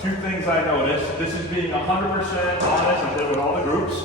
two things I noticed. This is being 100% honest. I did it with all the groups.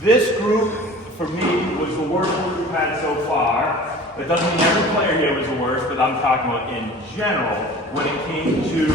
This group, for me, was the worst group we've had so far. That doesn't mean every player here was the worst, but I'm talking about in general, when it came to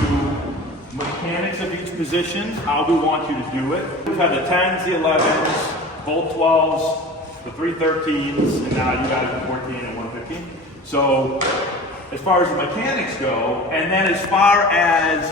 mechanics of each position, how we want you to do it. We've had the 10s, the 11s, both 12s, the 313s, and now you guys are 14 and 115. So, as far as the mechanics go, and then as far as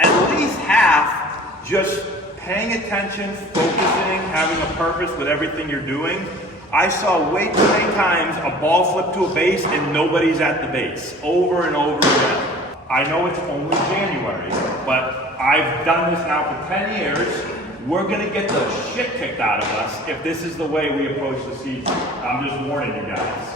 at least half just paying attention, focusing, having a purpose with everything you're doing. I saw way too many times a ball flip to a base and nobody's at the base, over and over again. I know it's only January, but I've done this now for 10 years. We're gonna get the shit kicked out of us if this is the way we approach the season. I'm just warning you guys.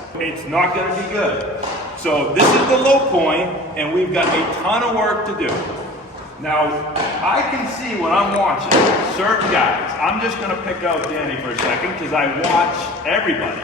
It's not gonna be good. So this is the low point, and we've got a ton of work to do. Now, I can see when I'm watching certain guys, I'm just gonna pick out Danny for a second because I watch everybody.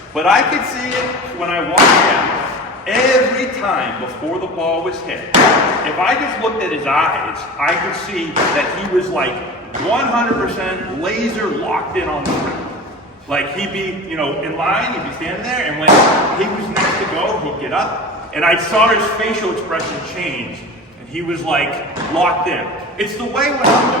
But I could see it when I watch him. Every time before the ball was hit, if I just looked at his eyes, I could see that he was like 100% laser locked in on the ground. Like he'd be, in line, he'd be standing there, and when he was next to go, he'd get up, and I saw his facial expression change, and he was like locked in. It's the way when I'm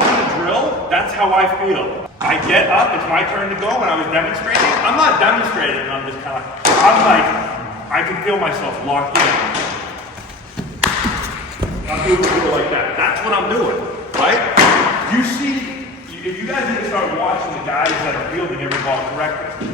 doing a drill, that's how I feel. I get up, it's my turn to go. When I was demonstrating, I'm not demonstrating, I'm just kind of, I'm like, I can feel myself locked in. I'm doing a drill like that. That's what I'm doing, right? You see, if you guys need to start watching the guys that are fielding every ball correctly.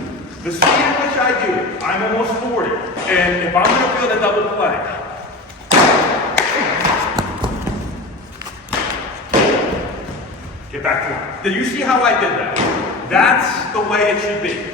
The speed at which I do it, I'm almost 40. And if I'm gonna field a double play, get back to it. Do you see how I did that? That's the way it should be,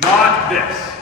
not this.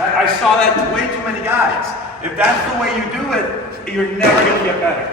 I saw that way too many guys. If that's the way you do it, you're never gonna get better.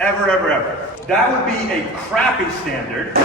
Ever, ever, ever. That would be a crappy standard,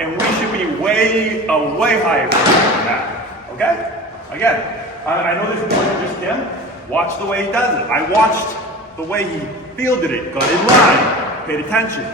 and we should be way higher than that. Okay? Again, I know there's more than just him. Watch the way he does it. I watched the way he fielded it, got in line, paid attention.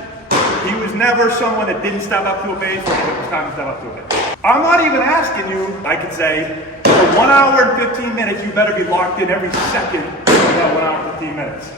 He was never someone that didn't step up to a base when it was time to step up to a base. I'm not even asking you, I could say, for 1 hour and 15 minutes, you better be locked in every second of that 1 hour and 15 minutes.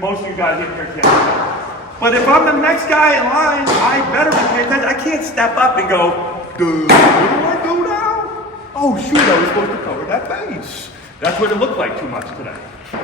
Most of you guys here can't do that. But if I'm the next guy in line, I better be paying attention. I can't step up and go, dude, what do I do now? Oh shoot, I was supposed to cover that base. That's what it looked like too much today.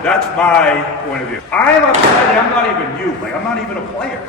That's my point of view. I am upset, I'm not even you, like I'm not even a player.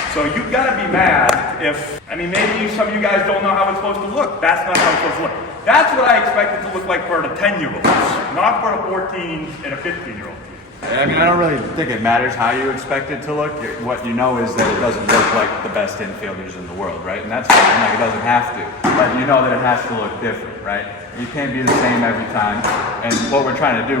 So you've got to be mad if, maybe some of you guys don't know how it's supposed to look. That's not how it's supposed to look. That's what I expect it to look like for the 10-year-olds, not for a 14 and a 15-year-old. I don't really think it matters how you expect it to look. What you know is that it doesn't look like the best infielders in the world, right? And that's fine, like it doesn't have to. But you know that it has to look different, right? You can't be the same every time. And what we're trying to do,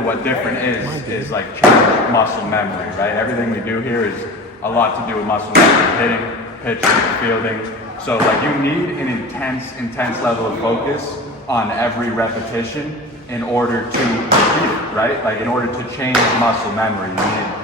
what different is like challenge muscle memory, right? Everything we do here is a lot to do with muscle memory, hitting, pitching, fielding. So like you need an intense level of focus on every repetition in order to repeat it, right? Like in order to change muscle memory, you need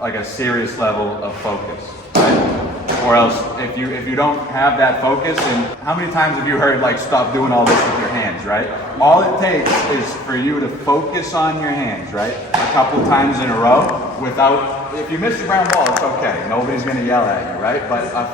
like a serious level of focus, right? Or else if you don't have that focus, and how many times have you heard like stop doing all this with your hands, right? All it takes is for you to focus on your hands, right? A couple times in a row without, if you miss the ground ball, it's okay. Nobody's gonna yell at you, right? But a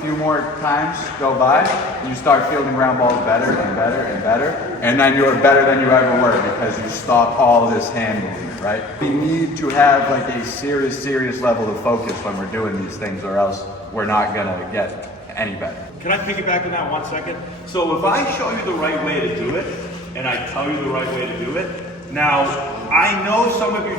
few more times go by, and you start fielding ground balls better and better and better, and then you're better than you ever were because you stop all this hand movement, right? We need to have like a serious level of focus when we're doing these things, or else we're not gonna get any better. Can I piggyback on that 1 second? So if I show you the right way to do it, and I tell you the right way to do it, now I know some of you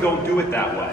don't do it that way.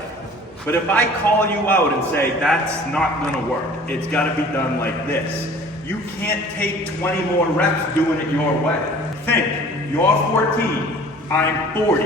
But if I call you out and say, that's not gonna work, it's gotta be done like this, you can't take 20 more reps doing it your way. Think, you're 14, I'm 40.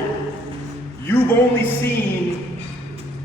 You've only seen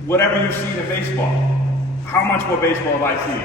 whatever you've seen in baseball. How much more baseball have I seen?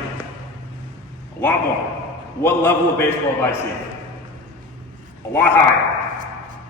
A lot more. What level of baseball have I seen? A lot higher.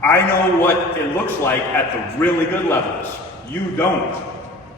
I know what it looks like at the really good levels. You don't.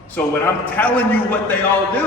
So when I'm telling you what they all do,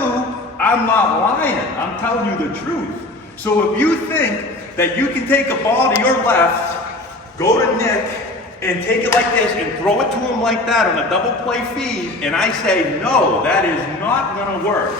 I'm not lying. I'm telling you the truth. So if you think that you can take a ball to your left, go to Nick, and take it like this and throw it to him like that on a double play feed, and I say, no, that is not gonna work.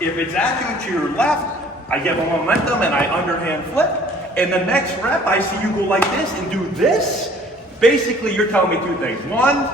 If it's accurate to your left, I give a momentum and I underhand flip, and the next rep, I see you go like this and do this. Basically, you're telling me two things. One,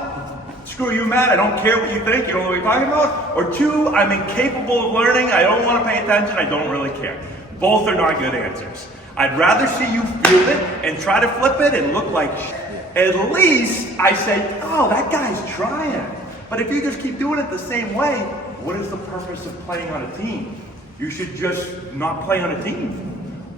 screw you, Matt, I don't care what you think, you don't know what you're talking about. Or two, I'm incapable of learning, I don't wanna pay attention, I don't really care. Both are not good answers. I'd rather see you field it and try to flip it and look like shit. At least I say, oh, that guy's trying. But if you just keep doing it the same way, what is the purpose of playing on a team? You should just not play on a team.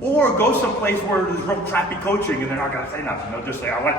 Or go someplace where there's real crappy coaching and they're not gonna say nothing. They'll just say, oh, let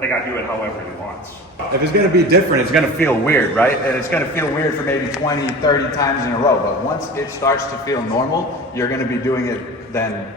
the guy do it however he wants. If it's gonna be different, it's gonna feel weird, right? And it's gonna feel weird for maybe 20, 30 times in a row. But once it starts to feel normal, you're gonna be doing it then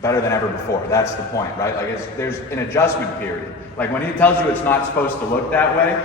better than ever before. That's the point, right? Like there's an adjustment period. Like when he tells you it's not supposed to look that way,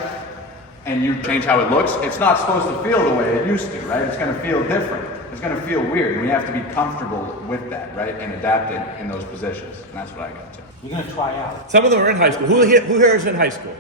and you change how it looks, it's not supposed to feel the way it used to, right? It's gonna feel different. It's gonna feel weird, and we have to be comfortable with that, right? And adapting in those positions. And that's what I got to. You're gonna try out. Some of them are in high school. Who here is in high school?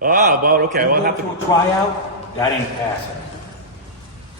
Oh, about okay. Well, You I'll have go to to. a tryout, that ain't passing.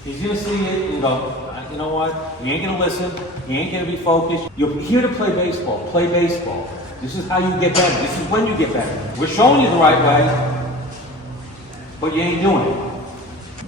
He's gonna see it and go, you know what? You ain't gonna listen. You ain't gonna be focused. You're here to play baseball. Play baseball. This is how you get better. This is when you get better. We're showing you the right way, but you ain't doing it.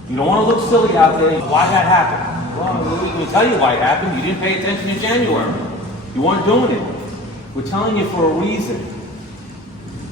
You don't want to look silly out there. Why that happened? Well, we can tell you why it happened. You didn't pay attention in January. You weren't doing it. We're telling you for a reason.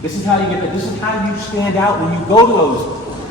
This is how you get better. This is how you stand out when you go to those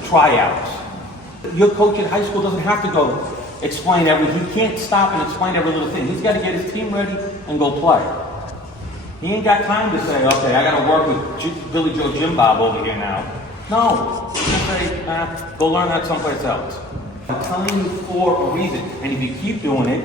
tryouts. Your coach in high school doesn't have to go explain everything. He can't stop and explain every little thing. He's got to get his team ready and go play. He ain't got time to say, okay, I got to work with Billy Joe Jim Bob over here now. No, just say, nah, go learn that someplace else. I'm telling you for a reason. And if you keep doing it,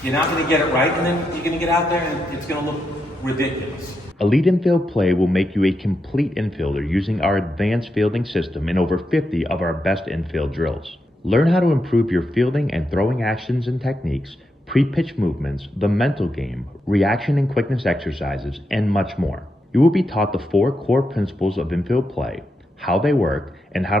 you're not going to get it right, and then you're going to get out there and it's going to look ridiculous. Elite Infield Play will make you a complete infielder using our advanced fielding system and over 50 of our best infield drills. Learn how to improve your fielding and throwing actions and techniques, pre-pitch movements, the mental game, reaction and quickness exercises, and much more. You will be taught the 4 core principles of infield play, how they work, and how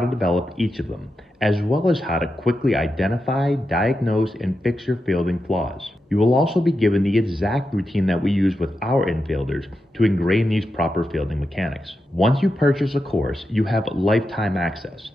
to develop each of them, as well as how to quickly identify, diagnose, and fix your fielding flaws. You will also be given the exact routine that we use with our infielders to ingrain these proper fielding mechanics. Once you purchase a course, you have lifetime access.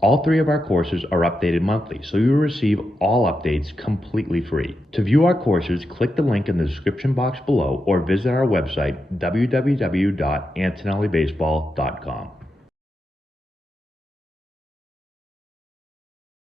All 3 of our courses are updated monthly, so you will receive all updates completely free. To view our courses, click the link in the description box below or visit our website, www.antonellibaseball.com.